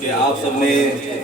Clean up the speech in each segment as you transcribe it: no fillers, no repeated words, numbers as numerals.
कि आप सबने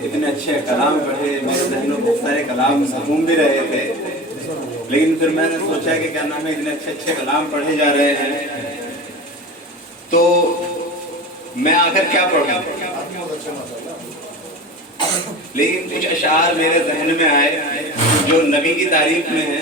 इतने अच्छे कलाम पढ़े, मेरे जहन में बहुत सारे कलाम घूम भी रहे थे, लेकिन फिर मैंने सोचा कि क्या नाम है, इतने अच्छे अच्छे कलाम पढ़े जा रहे हैं तो मैं आकर क्या पढ़ूं। लेकिन कुछ अशार मेरे जहन में आए जो नबी की तारीफ में है,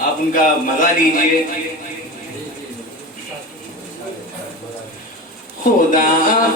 आप उनका मजा लीजिए। खुदा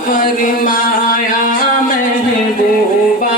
फरमाया महबूबा,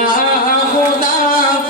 खुदा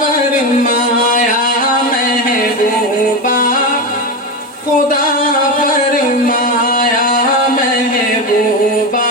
फरमाया महबूबा, खुदा फरमाया महबूबा,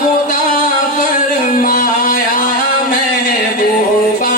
खुदा फरमाया महबूबा,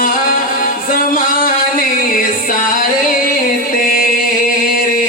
ज़माने सारे तेरे।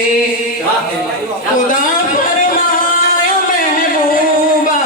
खुदा फरमाया महबूबा,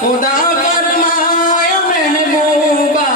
खुदा फरमाया महबूबा,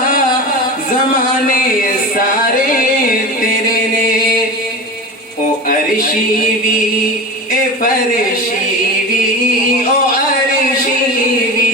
ज़माने सारे तेरे ने। ओ अर्शी भी ए फरशी भी, ओ अर्शी भी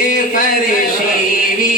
ए फरशी भी,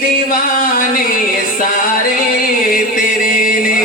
दीवाने सारे तेरे ने।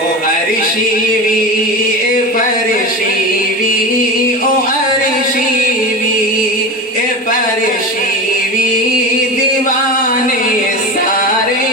ओ अर्शी भी ए फरशी भी, ओ अर्शी भी ए फरशी भी, दीवाने सारे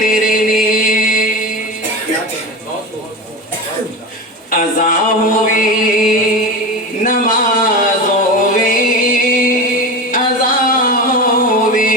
तेरे ने। अज़ा हुए नमाज होवे, अज़ा होवे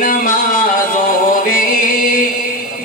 नमाज होवे,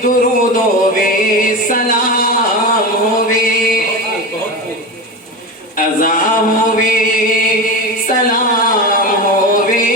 दुरूद होवे सलाम होवे। अज़ा होवे सलाम होवे,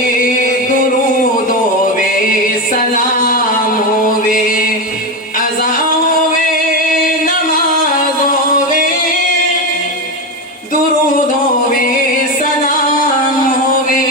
दुरूद होवे सलाम होवे। अज़ा होवे नमाज होवे, दुरूद होवे सलाम होवे,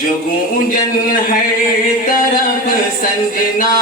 जो गूंजन हर तरफ सजना,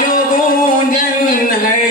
जो गूंजन हर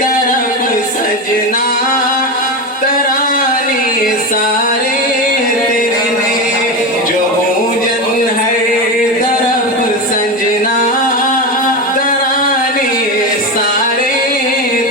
तरफ सजना, तराने सारे तेरे ने। जो गूंजन हर तरफ सजना, तराने सारे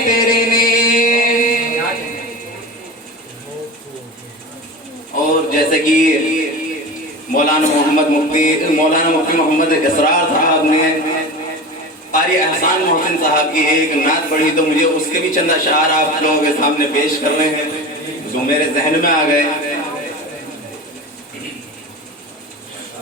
तेरे ने। और जैसे कि मौलाना मुफ्ती मोहम्मद इसरार साहब ने कारी एहसान मोहसिन साहब की एक नात पढ़ी, तो मुझे उसके भी चंद अशार आप लोगों के सामने पेश कर रहे हैं जो मेरे जहन में आ गए।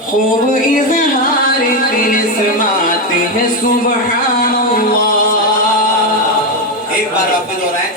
खूब इज़हार तिस्मात है सुबहान अल्लाह। एक बार वापस हो रहा है,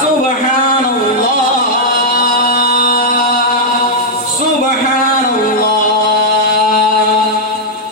सुबहान अल्लाह, सुबहान अल्लाह।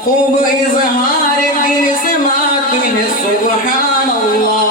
खूब इज़हार तिस्मात है सुबहान अल्लाह।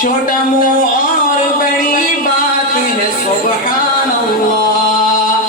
छोटा मुंह और बड़ी बात है सुबहान अल्लाह,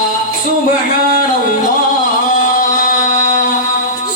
सुबहान अल्लाह,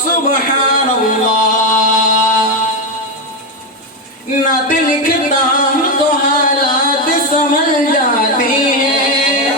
सुबहान अल्लाह। नात लिखता हूँ तो हालात समझ जाते हैं,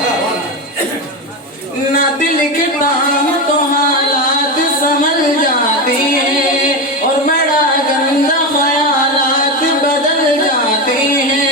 नात लिखता हूँ तो हालात समझ जाते हैं, और बड़ा गंदा ख्यालात बदल जाते हैं।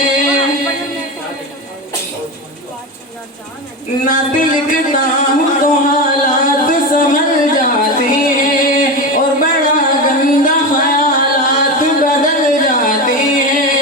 नात लिखता हूँ तो हालात समझ जाते हैं, और बड़ा गंदा ख्यालात बदल जाते हैं।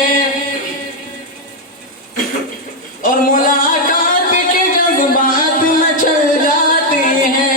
और मुलाकात के जज्बात मचल जाते हैं,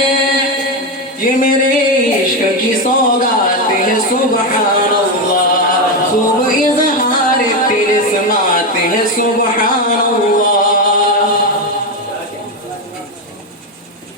ये मेरे इश्क की सौगात है सुबहान अल्लाह। खूब इज़हार तिस्मात है सुबहान अल्लाह।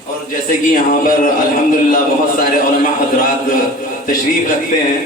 और जैसे कि यहाँ पर अल्हम्दुलिल्लाह बहुत सारे उलमा हज़रात तशरीफ रखते हैं,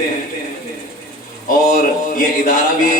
और ये इदारा भी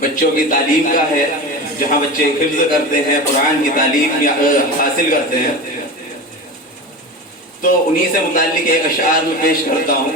बच्चों की तालीम का है, जहाँ बच्चे हिफ्ज़ करते हैं, कुरान की तालीम हासिल करते हैं। तो उन्हीं से मुताल्लिक एक अशार में पेश करता हूँ।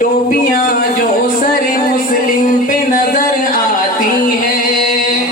टोपियाँ जो सर मुस्लिम पे नजर आती हैं,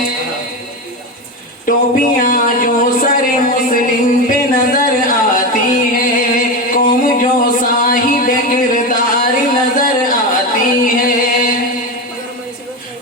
टोपियाँ टोपियाँ जो सरे मुस्लिम पे नजर आती है, कौम जो साहिब किरदार नजर आती है।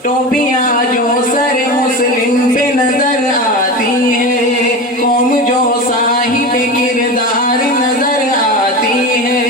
टोपियाँ जो सरे मुस्लिम पे नजर आती है, कौम जो साहिब किरदार नजर आती है।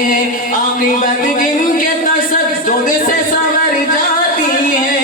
आक़िबत जिनके तसद्दुद से संवर जाती है,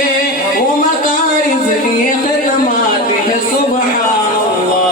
वो मकारिज़ लिए ख़िदमत है। सुबहानअल्लाह,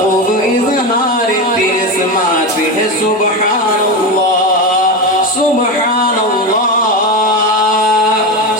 खूब इज़हार तिस्मात है। सुबहानअल्लाह, सुबहानअल्लाह,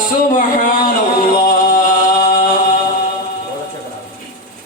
सुबहानअल्लाह।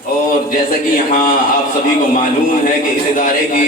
और जैसा कि यहाँ आप सभी को मालूम है कि इस इदारे की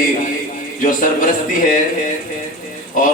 जो सरपरस्ती है और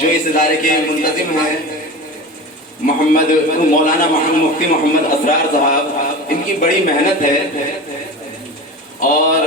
जो इस इदारे के मुंतज़िम हैं मौलाना मुफ्ती मोहम्मद असरार साहब, इनकी बड़ी मेहनत है। और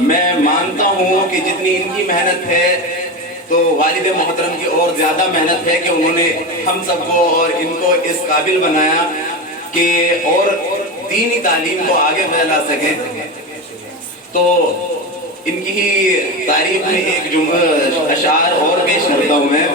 मैं मानता हूँ कि जितनी इनकी मेहनत है तो वालिद मोहतरम की और ज़्यादा मेहनत है कि उन्होंने हम सबको और इनको इस काबिल बनाया कि और दीनी तालीम को आगे फैला सकें। तो इनकी ही तारीफ में एक अशार और पेश करता हूँ मैं।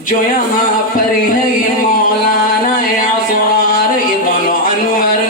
जो यहाँ पर है ये मौलाना असरार इब्न अनवर,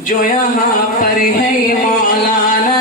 जो यहाँ पर है ये मौलाना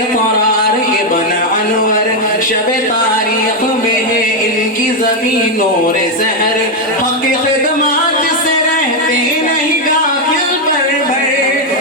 असरार इब्न अनवर। शब तारीख में है इनकी ज़मीन नूर सहर, हक़ ख़िदमत से रहते नहीं गाफिल पर भर,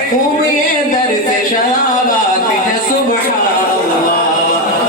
खूब ये दर्द शराबात है। सुबहानअल्लाह,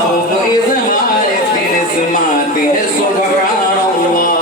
खूब इज़हार तिस्मात है। सुबहानअल्लाह,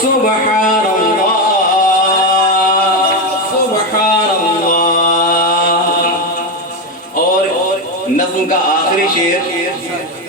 सुबहानअल्लाह, सुबहानअल्लाह। और नज़्म का आखिरी शेर,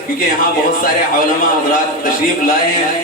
क्योंकि यहाँ बहुत सारे उलमा हज़रात तशरीफ लाए हैं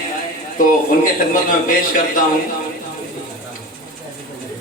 तो उनके खिदमत में पेश करता हूँ।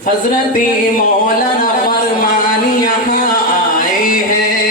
हज़रत मौलाना फरमानी यहाँ आए हैं,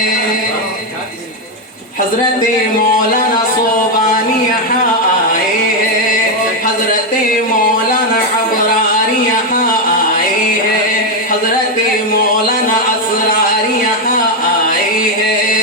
हज़रत मौलाना सोबानी यहाँ आए हैं, हज़रत मौलाना अबरारी यहाँ आए हैं, हज़रत मौलाना असरारी यहाँ आए हैं,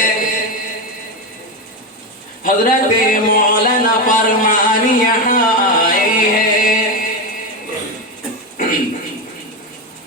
हज़रत मौलाना फरमानी यहाँ आए हैं।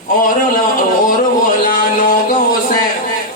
और मौलानों को से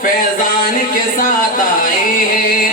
फैजान के साथ आए हैं,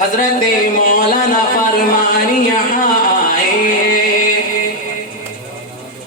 हज़रत मौलाना फरमानी यहाँ आए हैं।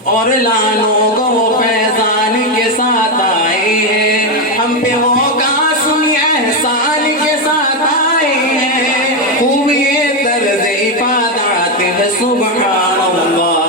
और लानों को फैजान के साथ आए हैं, हम पे वो कासुम एहसान के साथ आए हैं, खूब ये तर्ज़ इबादत है। सुबहानअल्लाह,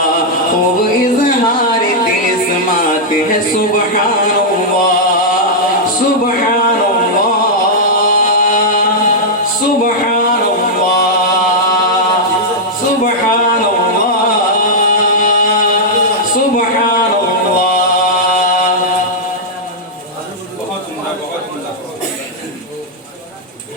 खूब इज़हार तिस्मात है। सुबहानअल्लाह, सुबहानअल्लाह, सुबहानअल्लाह, सुबहानअल्लाह, सुबहानअल्लाह।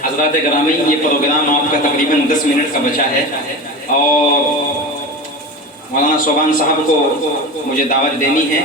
हज़रात गिरामी, ये प्रोग्राम आपका तकरीबन 10 मिनट का बचा है और मौलाना सोबान साहब को मुझे दावत देनी है,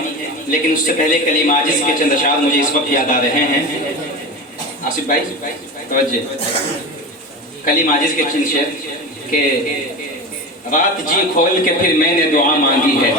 लेकिन उससे पहले कलीम आजिज़ के चंद अशार मुझे इस वक्त याद आ रहे हैं। आसिफ भाई तवज्जो, कलीम आजिज़ के चंद शेर के रात जी खोल के फिर मैंने दुआ मांगी है।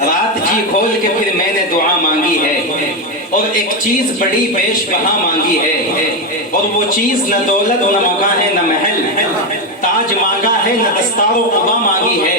रात जी खोल के फिर मैंने दुआ मांगी है और एक चीज बड़ी बेशबहा मांगी है, और वो चीज न दौलत न मौका है न महल, ताज मांगा है न दस्तारो क़ुबा मांगी है,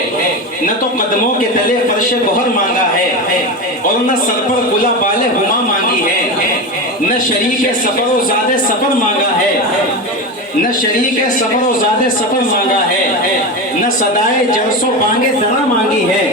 न तो कदमों के तले फर्श बहर मांगा है और न सर पर गुला बाले हुमा मांगी है, न शरीक सफर ज़ादे सफर मांगा है, न शरीक सफर व ज़ादे सफर मांगा है, न सदाए जरसो बांगे दरा मांगी है,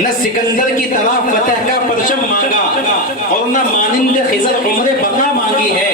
न सिकंदर की तरह फतह का परचम मांगा और न मानिंद खिज़र उम्र बका मांगी है,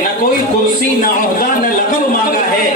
न कोई कुर्सी न ओहदा न लक़ब मांगा है,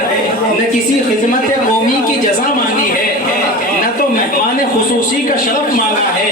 न किसी खिदमत कौमी की जज़ा मांगी है, न तो मेहमान खुसूसी का शरफ मांगा है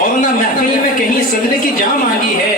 और न महफिल में कहीं सदर की जा मांगी है।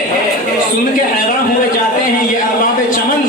सुन के हैरान हुए जाते हैं ये अरबाब चमन,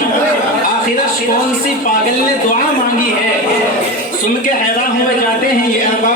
आखिरत कौन सी पागल ने दुआ मांगी है। सुन के हैरान हुए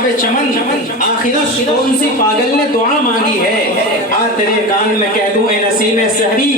आफताब चमन, आखिरत कौन सी पागल ने दुआ मांगी है। आ तेरे कान में कह दूं ए नसीम सहरी,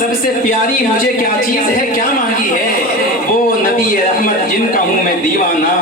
सबसे प्यारी मुझे क्या चीज है क्या मांगी है। वो नबी रहमत जिनका हूँ मैं दीवाना,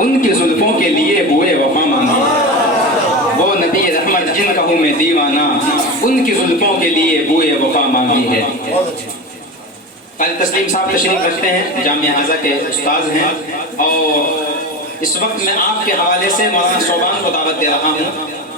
उनकी जुल्फों के लिए बुए वफा मांगी। वो नबी रहमत जिनका हूँ मैं दीवाना, उनकी जुल्फों के लिए बुए वफा मांगी है। काली तस्लीम साहब तशरीफ रखते हैं, जामिया हाजा के उस्ताद हैं, और इस वक्त मैं आपके हवाले से मौलाना सोबान को दावत दे रहा हूँ,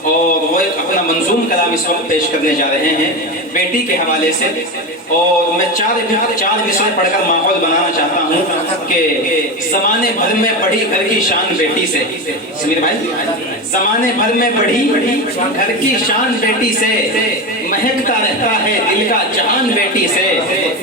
और वो एक अपना मंजूम कलाम इस वक्त पेश करने जा रहे हैं बेटी के हवाले से। और मैं चार विषय पढ़कर माहौल बनाना चाहता हूँ कि ज़माने भर में बढ़ी घर की शान बेटी से। समीर भाई, ज़माने भर में बढ़ी घर की शान बेटी से, महकता रहता है दिल का जहान बेटी से।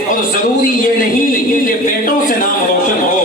और ज़रूरी ये नहीं कि बेटों से नाम रोशन हो,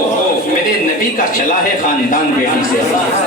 मेरे नबी का चला है खानदान बेटी से।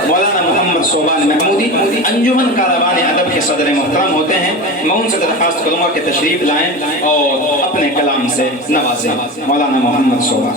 मौलाना मोहम्मद सोबान महमूदी अंजुमन कारवान अदब के सदर मोहतरम होते हैं। मैं उनसे दरख्वास्त करूँगा कि तशरीफ लाएं और अपने कलाम से नवाजें। मौलाना मोहम्मद सोबान।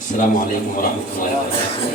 अस्सलामु अलैकुम वरहमतुल्लाहि वबरकातुहू।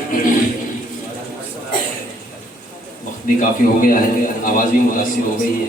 वक्त भी काफ़ी हो गया है, आवाज़ भी मुतासिर हो गई है।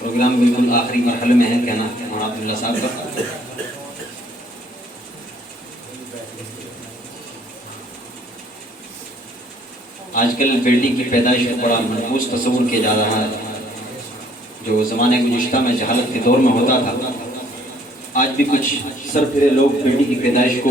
प्रोग्राम बिल्कुल आखिरी मरहले में है, कहना मौलाना अब्दुल्ला साहब का। आजकल बेटी की पैदाइश को बड़ा महफूज तस्वुर किया जा रहा है। जो ज़माने गुज़िश्ता में जहालत के दौर में होता था, आज भी कुछ सरफिरे लोग बेटी की पैदाइश को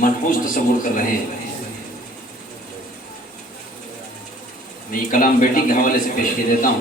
मनहूस तस्वुर कर रहे हैं। मैं ये कलाम बेटी के हवाले से पेश कर देता हूँ।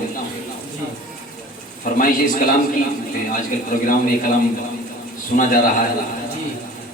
फरमाइश इस कलाम की, आजकल प्रोग्राम में ये कलाम सुना जा रहा है।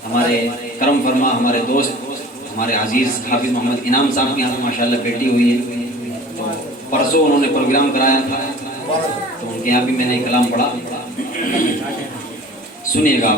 हमारे करम फरमा हमारे दोस्त, हमारे अजीज़ हाफिज़ मोहम्मद इनाम साहब के यहाँ तो माशाल्लाह बेटी हुई है। तो परसों उन्होंने प्रोग्राम कराया था, तो उनके यहाँ भी मैंने कलाम पढ़ा। सुनिएगा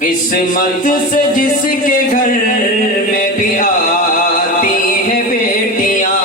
किस्मत से जिसके घर में भी आती है बेटियां,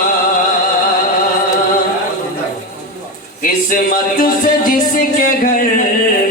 किस्मत से जिसके घर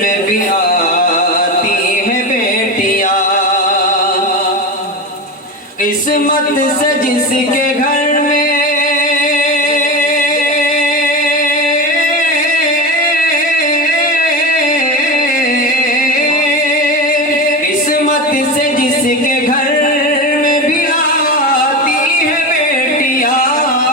में भी आती है बेटियां, किस्मत से जिसके घर में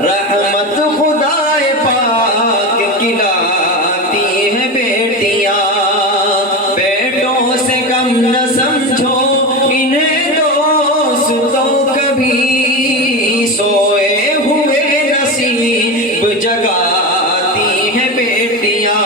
रहमत खुदाए पाक खिलाती है बेटियां, बेटों से कम न समझो इन्हें दोस्तों कभी, सोए हुए नसीब जगाती है बेटियां।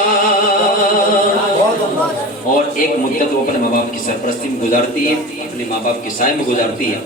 और एक मुद्दत वो अपने माँ बाप की सरपरस्ती में गुजारती है, अपने माँ बाप के साए में गुजारती है,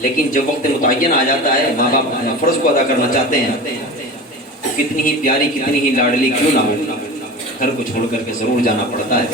लेकिन जब वक्त मुतय्यन आ जाता है, माँ बाप अपने फ़र्ज़ को अदा करना चाहते हैं, कितनी ही प्यारी कितनी ही लाडली क्यों ना हो, घर को छोड़ करके जरूर जाना पड़ता है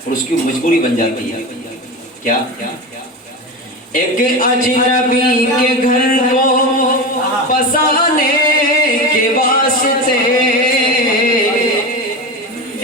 और उसकी मजबूरी बन जाती है। क्या एक अजनबी के घर को बसाने के वास्ते,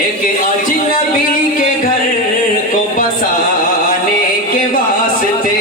एक अजनबी के घर को बसाने के वास्ते,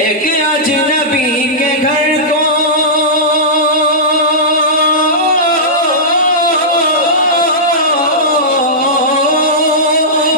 एक अजनबी के घर को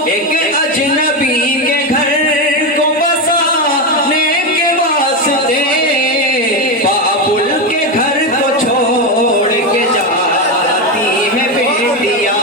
एक अजनबी के घर को बसाने के वास्ते, बाबुल के घर को छोड़ के जाती है बेटियां।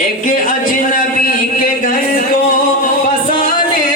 एक अजनबी के घर को बसाने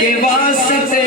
के वास्ते,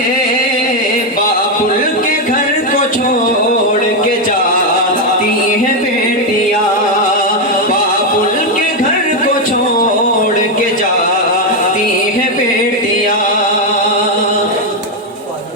बाबुल के घर को छोड़ के जाती है बेटियां, बाबुल के घर को छोड़ के जाती है बेटियां।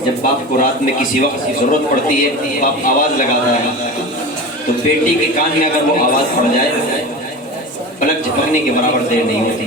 जब बाप को रात में किसी वक्त जरूरत पड़ती है, बाप आवाज लगाता है, तो बेटी के कान में अगर वो आवाज पड़ जाए, पलक झपकने के बराबर देर नहीं होती।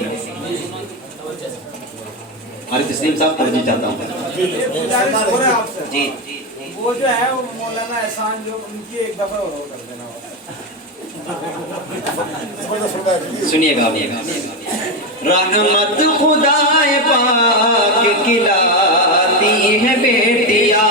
हमारे तस्लीम साहब तर्जी चाहता हूँ जी। वो जो है वो मौलाना एहसान जो उनकी एक दफा और कर देना। सुनिएगा रहमत खुदाए पाक खिलाती है बेटियां,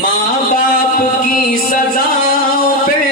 माँ बाप की सजाओं पे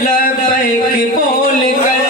लबैक बोल कर,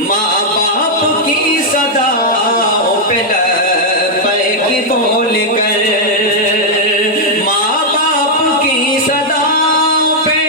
माँ बाप की सदाओं पे लबैक बोल कर, माँ बाप की सदाओं पे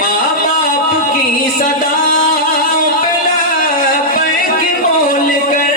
माँ बाप की सदाओं पे लबैक बोल कर,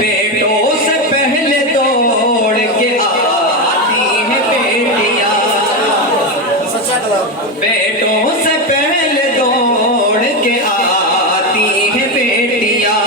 बेटों से पहले दौड़ के आती है बेटियां, बेटों से पहले दौड़ के आती है बेटियां,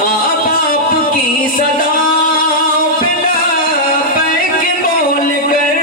माँ बाप की सदाओं पे लबैक बोल कर,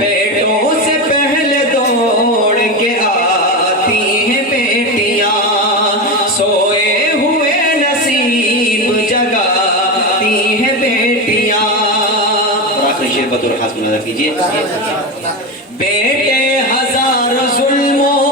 बेटों से पहले दौड़ के आती है बेटियां, सोए हुए नसीब जगाती है बेटियां। और आखिरी शेर बतौर खास मुलाजा कीजिए। बेटे हजार जुल्मों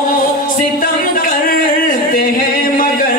सितम करते हैं मगर,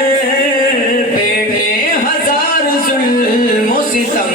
बेटे हजार जुल्मों सितम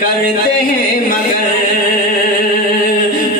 करते हैं मगर,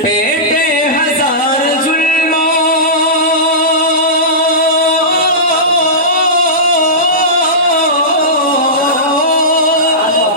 बेटे हजार जुल्मों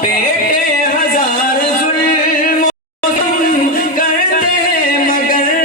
बेटे हजार जुल्मों करते हैं मगर,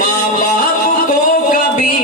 माँ बाप को कभी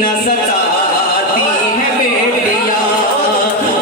न सताती है बेटियां,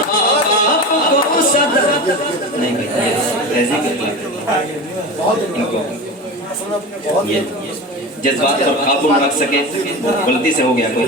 माँ बाप को सदा नहीं भाई, ऐसे इनको ये जज्बात पर काबू न रख सके, गलती से हो गया कोई,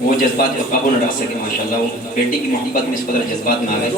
वो जज्बात पर काबू न रख सके, माशाल्लाह वो बेटी की मोहब्बत में इस कदर जज्बात में आ गए।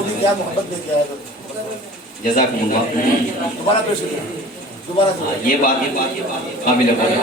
जज़ाकुमुल्लाह। हाँ, ये बात काबिल गौर है।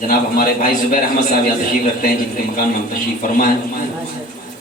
जनाब हमारे भाई जुबैर अहमद साहब यहाँ तशरीफ रखते हैं, जिनके मकान में हम तशरीफ फरमा है।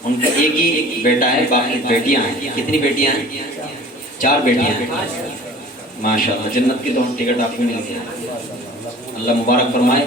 उनका एक ही बेटा है, बाकी बेटियां हैं। कितनी बेटियां हैं? 4 बेटियां हैं माशाल्लाह। जन्नत की तो टिकट आपको मिल गया, अल्लाह मुबारक फरमाए,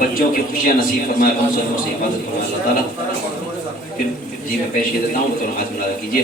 बच्चों की खुशियाँ नसीब फरमाए, उन सबों से हिफाजत फरमाए अल्लाह ताला। फिर जी मैं पेश कर देता हूँ, तो हाथ मिला कीजिए।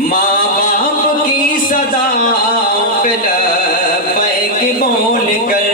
माँ बाप की सदाओं पे लबैक बोल कर,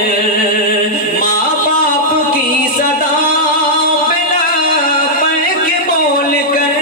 माँ बाप की सदाओं पे लबैक बोल कर,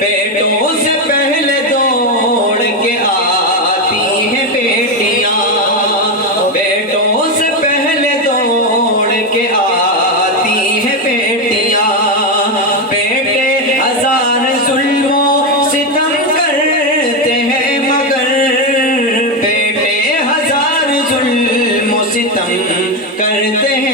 बेटों से पहले दौड़ के आती है बेटियां, बेटों से पहले दौड़ के आती है बेटियां, बेटे हजार जुल्मों सितम करते हैं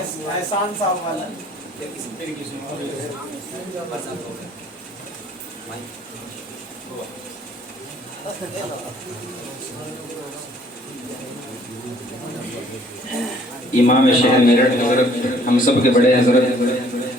एहसान साहब वाला। इमाम शहर मेरठ हज़रत हम सब के बड़े हज़रत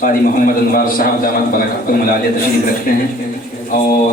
कारी मोहम्मद अनवार साहब दामत बरकतुहुम आलिया तशरीफ रखते हैं और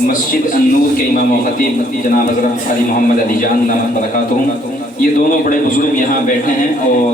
मस्जिद अन्नूर के इमाम व खतीब जनाब हज़रत कारी मोहम्मद अली जान दामत बरकतुहुम, ये दोनों बड़े बुजुर्ग यहाँ बैठे हैं और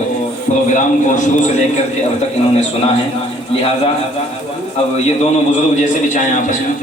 प्रोग्राम को शुरू से लेकर के अब तक इन्होंने सुना है, लिहाजा अब ये दोनों बुजुर्ग जैसे भी चाहें आपस में